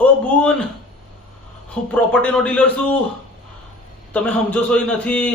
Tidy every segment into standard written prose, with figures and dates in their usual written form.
ઓ બુન, હું પ્રોપર્ટીનો ડીલર છું. તમે સમજો છો એ નથી.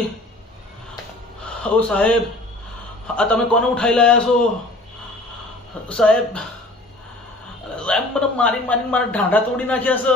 ઓ સાહેબ, આ તમે કોને ઉઠાઈ લાયા છો? સાહેબ, સાહેબ મને મારી મારીને મારા ઢાંઢા તોડી નાખ્યા છે.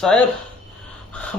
સાહેબ,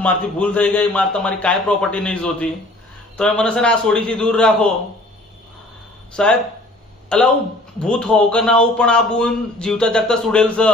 મારથી ભૂલ થઈ ગઈ. મારે તમારી કાંઈ પ્રોપર્ટી નહીં જોતી. તમે મને છે ને આ સોડીથી દૂર રાખો. સાહેબ, અલા હું ભૂત હોઉં કે ના હોઉં, પણ આ બુન જીવતા જાગતા સુડેલ છે.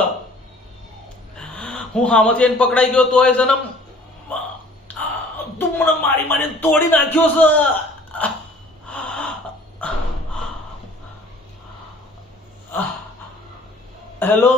હું હામાંથી એને પકડાઈ ગયો તોય છે ને તું મને મારી મારીને તોડી નાખ્યો છે. હેલો,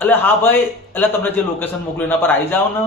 એટલે હા ભાઈ, એટલે તમને જે લોકેશન મોકલ્યું એના પર આવી જાઓ ને.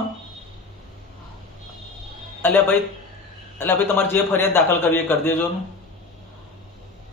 એટલે ભાઈ તમારે જે ફરિયાદ દાખલ કરવી એ કરી દેજો ને.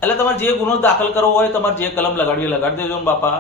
એટલે તમારે જે ગુનો દાખલ કરવો હોય, તમારે જે કલમ લગાડવી એ લગાડી દેજો ને બાપા.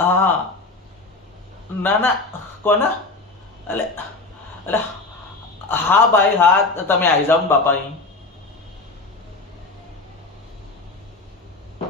હા, ના ના, કોના? એટલે હા ભાઈ, હા, તમે આવી જાઓ ને બાપા અહીં.